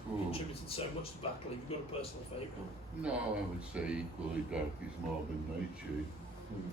You contributed so much to battle. Have you got a personal favourite? No, I would say equally Darkie's Mob and Nightshade.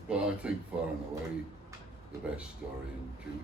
But I think far and away the best story in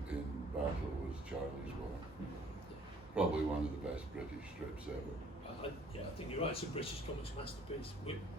battle was Charlie's War. Probably one of the best British strips ever. I think you're right. It's a British comics masterpiece.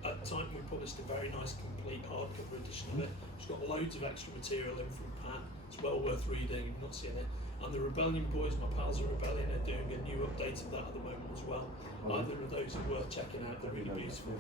At the time, we published a very nice, complete hardcover edition of it. It's got loads of extra material in from Pan. It's well worth reading. You've not seen it. And the Rebellion Boys, my pals at Rebellion, are doing a new update of that at the moment as well. Either of those are worth checking out. They're really beautiful.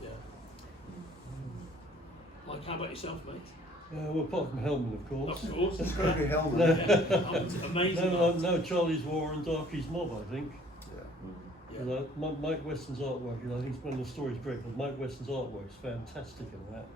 Yeah. Mike, how about yourself, mate? Well, apart from Hellman, of course. Of course. It's got to be Hellman. Yeah, amazing. No, Charlie's War and Darkie's Mob, I think. Mike Weston's artwork, I think one of the stories great, but Mike Weston's artwork is fantastic in that.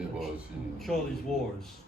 It was. Charlie's War is.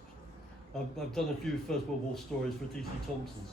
I've done a few First World War stories for DC Thompson's.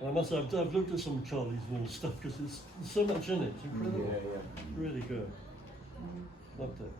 And I must say, I've looked at some Charlie's War stuff because there's so much in it. It's incredible. Really good. Loved it.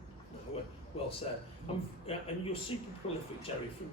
Well said. And you're super prolific, Gerry. From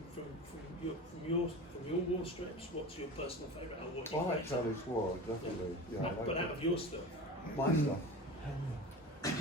your war strips, what's your personal favourite? I like Charlie's War, definitely. Yeah, but out of your stuff, my stuff.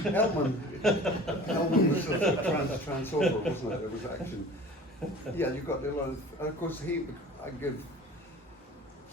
Hellman was sort of transover, wasn't it? There was action. Yeah, you've got a lot of course, I give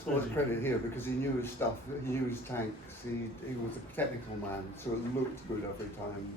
so much credit here because he knew his stuff, he knew his tanks, he was a technical man, so it looked good every time.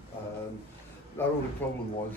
Our only problem was,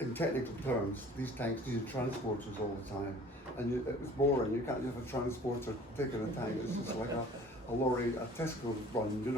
in technical terms, these tanks needed transporters all the time, and it was boring. You can't have a transporter taking a tank. It's just like a lorry, a Tesco run, you're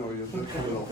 coming off.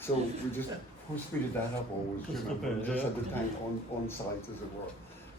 So we just speeded that up always. Just had the tank on site, as it were.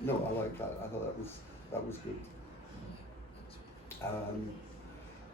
No, I like that. I thought that was good.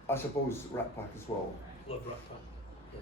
I suppose Rat Pack as well. Love Rat Pack. Yeah.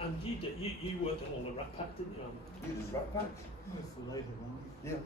And you worked on all the Rat Pack, didn't you, Alan? You did Rat Pack? That's the later one. Yeah.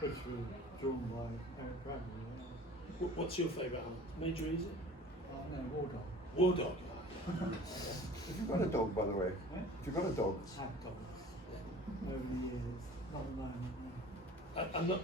Which were drawn by Eric Bradley. What's your favourite, Alan? Major Eazy? No, War Dog. War Dog. Have you got a dog, by the way? Eh? Have you got a dog? Had dogs. Over the years. Not at the moment, no. Another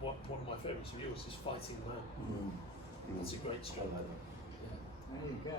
one of my favourites of yours is Fighting Man. That's a great story. There you go.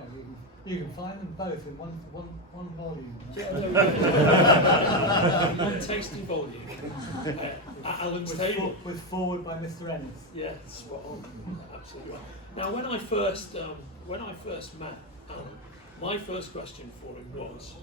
You can find them both in one volume. Yeah, one tasty volume. Alan's table. With forward by Mr. Ennis. Yeah, spot on. Absolutely right. Now, when I first met Alan, my first question for him was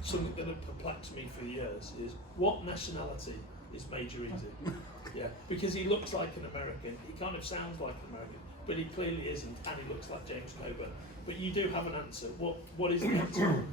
something that had perplexed me for years: is what nationality is Major Eazy? Yeah, because he looks like an American. He kind of sounds like an American, but he clearly isn't, and he looks like James Coburn. But you do have an answer. What is the answer?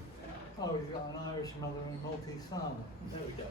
Oh, he's got an Irish mother and a Maltese father. There we go.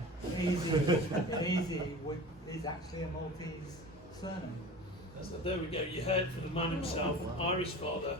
Eazy is actually a Maltese surname. There we go. You heard from the man himself: Irish father,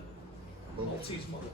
Maltese mother.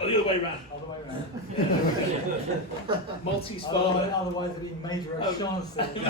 Oh, the other way round. Other way around. Maltese father. Otherwise it'd be Major O'Shaughnessy. Wouldn't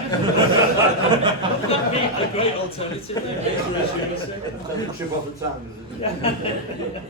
that be a great alternative? Major O'Shaughnessy. Chip off the tongue, isn't it?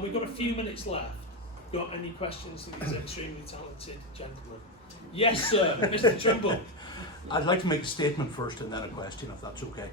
We've got a few minutes left. Got any questions for these extremely talented gentlemen? Yes, sir, Mr. Trimble. I'd like to make a statement first and then a question, if that's okay.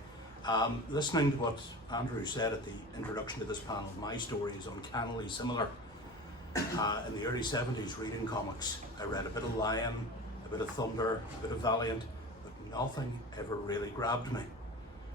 Listening to what Andrew said at the introduction to this panel, my story is uncannily similar. In the early 70s, reading comics, I read a bit of Lion, a bit of Thunder, a bit of Valiant, but nothing ever really grabbed me.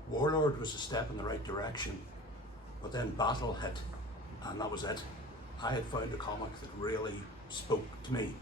Warlord was a step in the right direction, but then Battle hit, and that was it. I had found a comic that really spoke to me.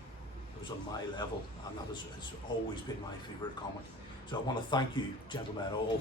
It was on my level, and that has always been my favourite comic. So I want to thank you, gentlemen, all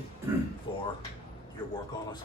for your work on it.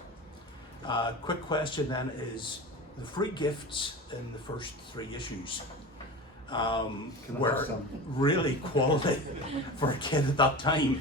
Quick question then is, the free gifts in the first 3 issues were really quality for a kid at that time.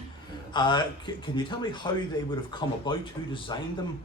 Can you tell me how they would have come about, who designed them?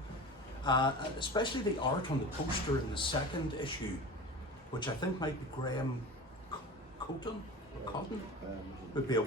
Especially the art on the poster in the 2nd issue, which I think might be Graham Cotton? Would be a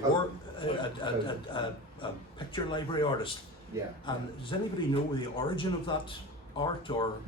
picture library artist. Yeah. And does anybody know the origin of that art, or?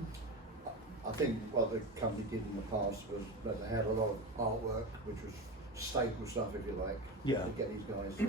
I think what the company did in the past was that they had a lot of artwork, which was staple stuff, if you like, Yeah. to get these guys to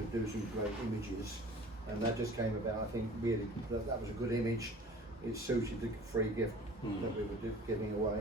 do some great images. And that just came about, I think, really, that was a good image. It suited the free gift that we were giving away.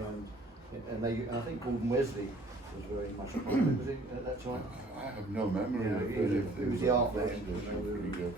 And I think Gordon Wesley was very much a part of it, was he, at that time? I have no memory Yeah, of he it. was the art man, Pretty good.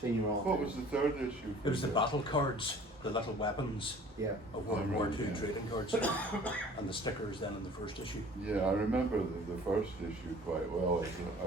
senior art What man. was the 3rd issue? It was the battle cards, the little weapons Yeah. of World War II yeah. trading cards, and the stickers then in the 1st issue. Yeah, I remember the 1st issue quite well. I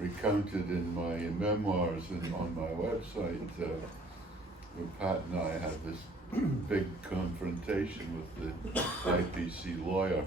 recounted in my memoirs and on my website when Pat and I had this big confrontation with the IPC lawyer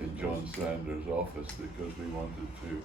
in John Sanders' office because we wanted to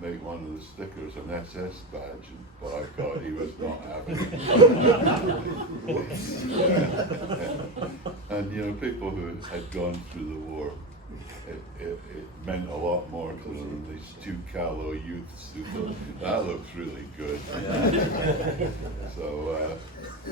make one of the stickers an SS badge, but I thought he was not having it. And you know, people who had gone through the war, it meant a lot more to them than these 2 callow youths who thought, that looks really good. So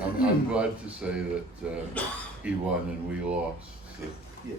I'm glad to say that he won and we lost. So. Yeah.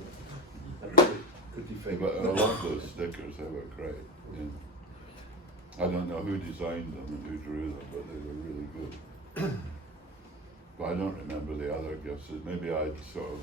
Good defeat. But I love those stickers, they were great. Yeah. I don't know who designed them and who drew them, but they were really good. But I don't remember the other gifts. Maybe I'd sort of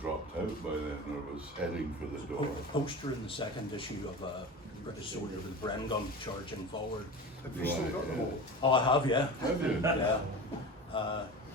dropped out by then or was heading for the door. Poster in the 2nd issue of a British soldier with Bren gun charging forward. Have you still got them all? Oh, I have, yeah. Have you? Yeah.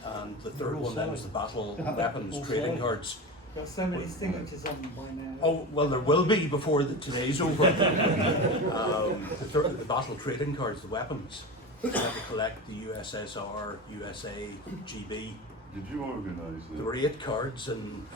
And the 3rd one then is the battle weapons trading cards. Got so many signatures on them by now. Oh, well, there will be before today's over. The battle trading cards, the weapons. You had to collect the USSR, USA, GB. Did you organise There them? were 8 cards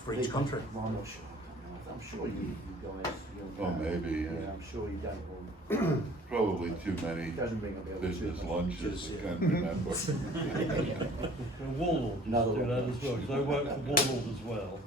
for each country. Well, I'm not sure. I'm sure you guys. Oh, maybe, yeah. I'm sure you don't all. Probably too many Doesn't ring a bell. business lunches, Yeah. I can't remember. Warlord used Another to do one. that as well, because I worked for Warlord as well,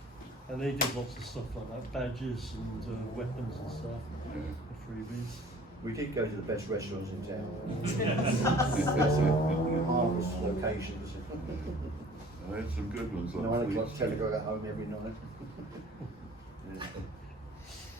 and they did lots of stuff like that, badges and weapons and stuff, Yeah. the freebies. We did go to the best restaurants in town. Marvellous locations. I had some good ones 9 on o'clock, Fleet 10 Street. o'clock at home every night.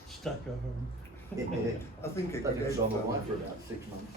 Stack at home. I think it I think gave, so. My wife for about 6 months.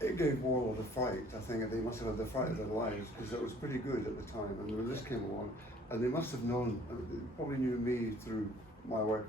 it gave Warlord a fright. I think they must have had the fright of their lives because it was pretty good at the time. And when this came along, and they must have known, they probably knew me through my work.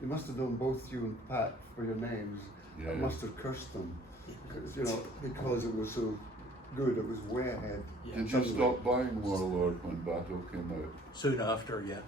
They must have known both you and Pat for your names. Yeah. I must have cursed them, because it was so good. It was way ahead. Yeah. Did you stop buying Warlord when Battle came out? Soon after, yeah.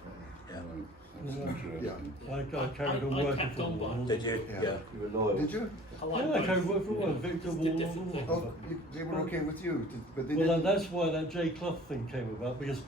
Yeah. Right, that's Yeah. interesting. I carried on I working kept for on the buying. Did you? Yeah. Yeah. You were loyal. Did you? I like Yeah, I carried both. work for one, Victor Did Wall. different things. Oh, they were okay with you, but they Well, didn't. that's why that J. Clough thing came about, because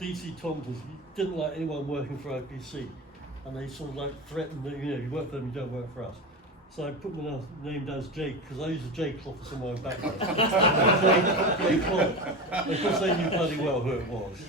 DC Thompsons didn't like anyone working for IPC, and they sort of like threatened that, you work for them, you don't work for us. So I put my name down as J, because I used a J. Clough for some of my background. J. Clough. Of course, they knew bloody well who it was.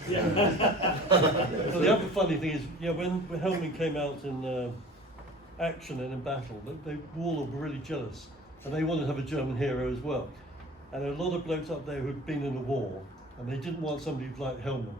But the other funny thing is, when Hellman came out in action and in battle, they all were really jealous, and they wanted to have a German hero as well. And a lot of blokes up there who'd been in the war, and they didn't want somebody like Hellman.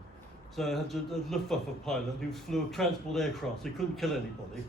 So I had a Luftwaffe pilot who flew a transport aircraft. He couldn't kill anybody,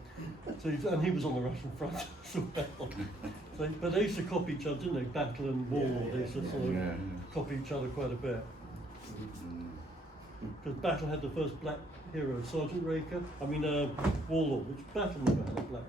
and he was on the Russian front as well. But they used to copy each other, didn't they? Battle and war. They used to sort of copy each other quite a bit. Because Battle had the first black hero, Sergeant Raker. Warlord, which Battle never had a black.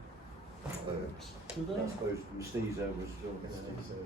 Did they? I suppose Mestizo was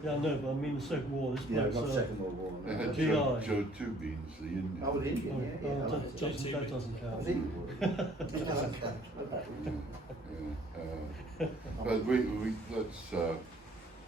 Yeah, I know, but I mean the Second War. This yeah, bloke's, not Second World War. They had GI. Joe Two Beans, the Indian. Oh, the Indian, yeah, yeah. I like that it. doesn't I count. think it doesn't count. But that's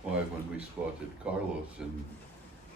why when we spotted Carlos in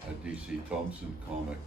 a DC Thompson comic,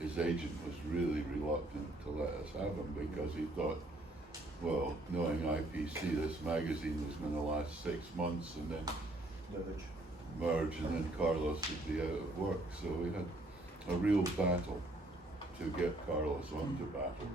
his agent was really reluctant to let us have him because he thought, well, knowing IPC, this magazine was going to last 6 months and then merge, and then Carlos would be out of work. So we had a real battle to get Carlos onto battle.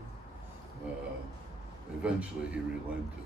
Eventually he relented.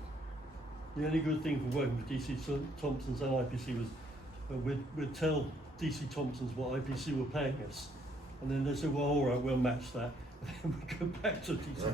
The only good thing for working with DC Thompsons and IPC was we'd tell DC Thompsons what IPC were paying us, and then they said, well, all right, we'll match that. And then we go back to DC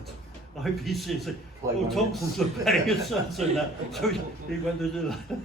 IPC and say, oh, Thompsons are paying us that, so that. So he went to do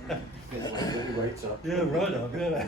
that. Get your rates up. Yeah, right up, yeah.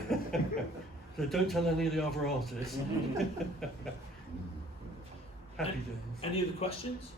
So don't tell any of the other artists. Happy days. Any other questions?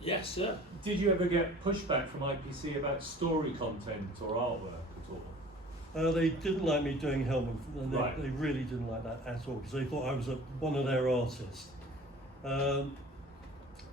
Yes, sir. Did you ever get pushback from IPC about story content or artwork at all? They didn't like me doing Hellman, and Right. they really didn't like that at all, because they thought I was one of their artists.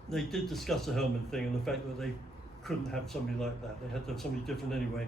They did discuss the Hellman thing and the fact that they couldn't have somebody like that. They had to have somebody different anyway,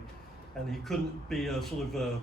and he couldn't be a sort of a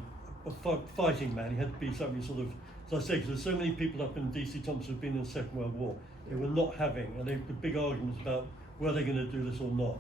fighting man. He had to be somebody sort of, as I say, because there's so many people up in DC Thompson who've been in the Second World War. They were not having, and they had big arguments about were they going to do this or not.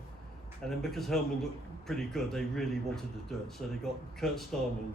And then because Hellman looked pretty good, they really wanted to do it. So they got Kurt Starman,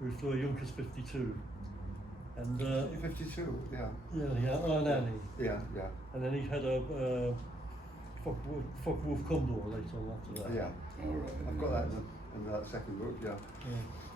who flew a Junkers 52. And 52, yeah. yeah, Iron Annie. Yeah, yeah. And then he had a Focke-Wulf Condor later on after that. Yeah. All right. I've got that in that second book, yeah.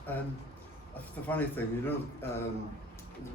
And that's the funny thing,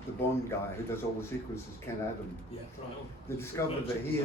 the Bond guy who does all the sequences, Ken Adam. Yeah, right on. They discovered that he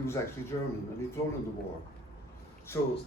was actually German and he'd flown in the war. So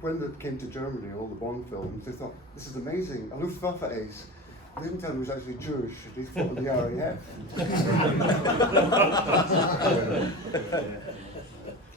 when they came to Germany, all the Bond films, they thought, this is amazing, a Luftwaffe ace. They didn't tell him he was actually Jewish, he fought in the RAF.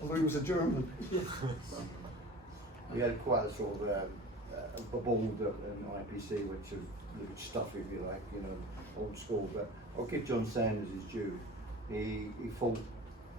Although he was a German. We had quite a sort of a bold IPC, which of little stuff, if you like, old school. But I'll give John Sanders his due. He fought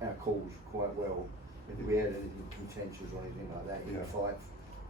our cause quite well. If we had anything contentious or anything like that, he'd fight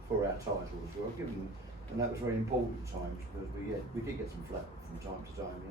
for our title as well. Give him, and that was very important at times because we did get some flack from time to time,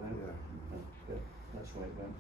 Yeah, that's the way it went.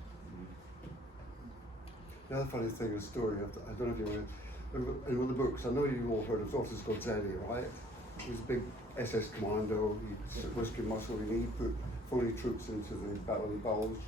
The other funny thing is a story, I don't know if you want to, in one of the books, I know you've all heard of Dawson's Godzilla, right? He was a big SS commando, he rescued Mussolini, he put phony troops into the Battle of the Bulge.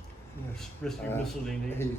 Yes, rescued Mussolini. He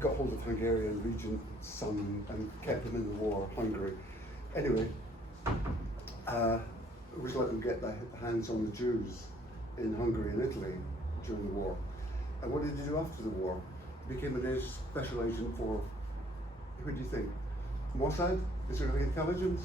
got hold of Hungarian regent son and kept him in the war, Hungary. Anyway, it was let them get their hands on the Jews in Hungary and Italy during the war. And what did he do after the war? Became an special agent for, who do you think? Mossad, Israeli intelligence.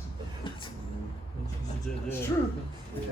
It's true. Yeah.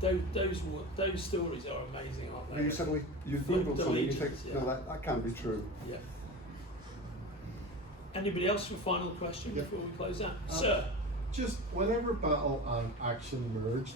Those stories are amazing, aren't they? You suddenly, you Flipped Google something, you think, allegiance, yeah. no, that can't be true. Yeah. Anybody else for a final question before we close out? Sir? Just whenever battle and action merged,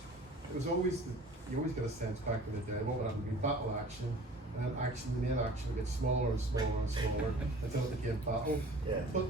it was always, you always get a sense back in the day, well, that would be battle action, and then action, the main action would get smaller and smaller and smaller until it became battle. Yeah. But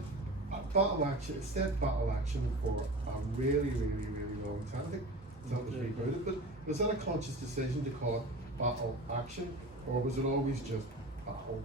battle action, it said battle action for a really, really, really long time. I think until it was rebooted. But was that a conscious decision to call it battle action, or was it always just battle?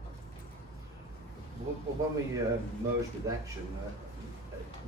Well, when we merged with Action,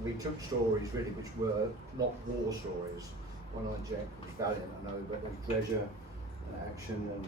we took stories really which were not war stories. One Eye Jack was Valiant, I know, but there was Treasure, Action, and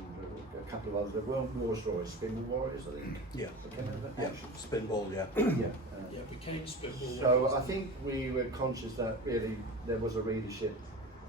a couple of others that weren't war stories. Spinball Warriors, I think. Yeah. Came out of Yeah. Action. Spinball, yeah. Yeah. Yeah, became Spinball. So I think we were conscious that really there was a readership,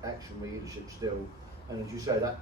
Action readership still, and as you say, that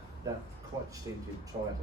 quite distinctive title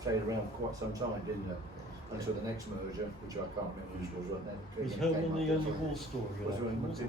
stayed around for quite some time, didn't it? Until the next merger, which I can't remember which was right now. Was Hellman the only war story? Was there any Was it?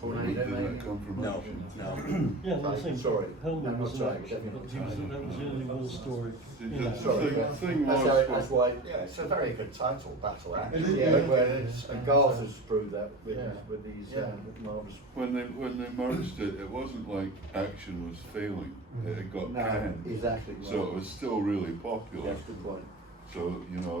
Tornado, Did maybe? that come from No, action? no. Yeah, no, I think Sorry. Hellman No, was not an sorry, action. definitely He was, that was the only war story. The in that. Sorry, thing that's, was, that's why. Yeah, it's a very good title, Battle Action. It is, Yeah, yeah. well, and Garth has proved that with Yeah. with these Yeah. marvellous. when they merged it, it wasn't like action was failing. It got canned. Exactly. So it was still really popular. That's a good point. So, you know,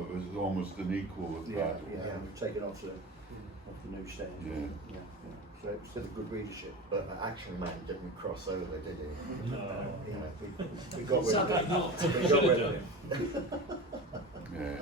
it was almost an equal with Yeah, battle. yeah, we've taken off the newsstand. Yeah. Yeah. So it's still a good readership. But Action Man didn't cross over, did he? No. You know, we got rid of Sadly him. not. We Should got have rid done. of him. Yeah.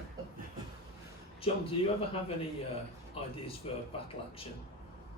John, do you ever have any ideas for battle action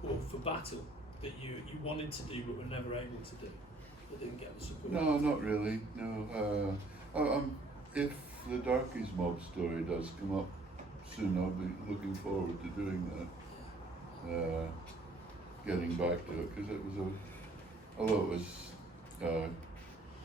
or for battle that you wanted to do but were never able to do, but didn't get the support? No, not really. No. If the Darkie's mob story does come up soon, I'll be looking forward to doing that. Getting back to it, because it was although it was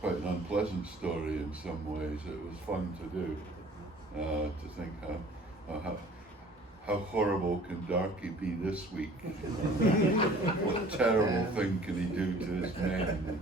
quite an unpleasant story in some ways, it was fun to do. To think how horrible can Darkie be this week? What terrible thing can he do to his men?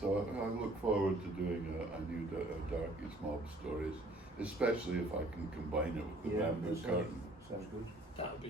So I look forward to doing a new Darkie's mob stories, especially if I can combine it with the bamboo curtain. Sounds good. That would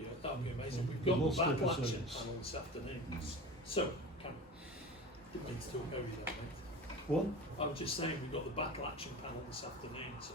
be amazing. We've got the battle action panel this afternoon. So, Cameron, didn't mean to talk over you, mate. What? I was just saying we've got the battle action panel this afternoon, so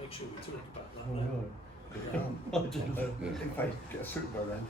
make sure we talk about that Oh, now. right. I didn't know. Yeah. In fact, get a suit by then.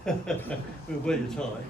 We'll wear your tie.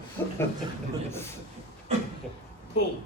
Paul,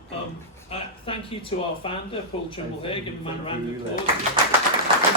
thank you to our founder, Paul Trimble here. Give him a round of applause.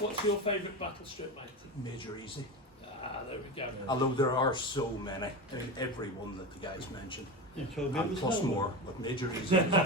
What's your favourite battle strip, mate? Major Eazy. There we go. Although there are so many. I mean, every one that the guys mentioned. You told me it And was plus Hellman. more, but Major Eazy is really my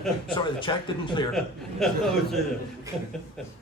favourite. Sorry, the check didn't clear. Oh dear.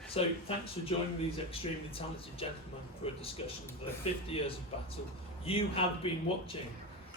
So thanks for joining these extremely talented gentlemen for a discussion of the 50 years of battle. You have been watching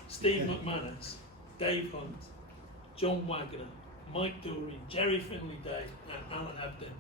Steve MacManus, Dave Hunt, John Wagner, Mike Dorey, Gerry Finley-Day and Alan Hebden.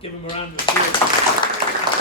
Give them a round of applause.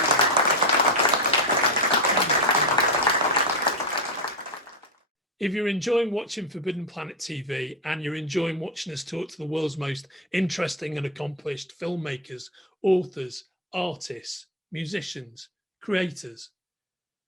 If you're enjoying watching Forbidden Planet TV and you're enjoying watching us talk to the world's most interesting and accomplished filmmakers, authors, artists, musicians, creators,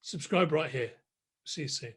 subscribe right here. See you soon.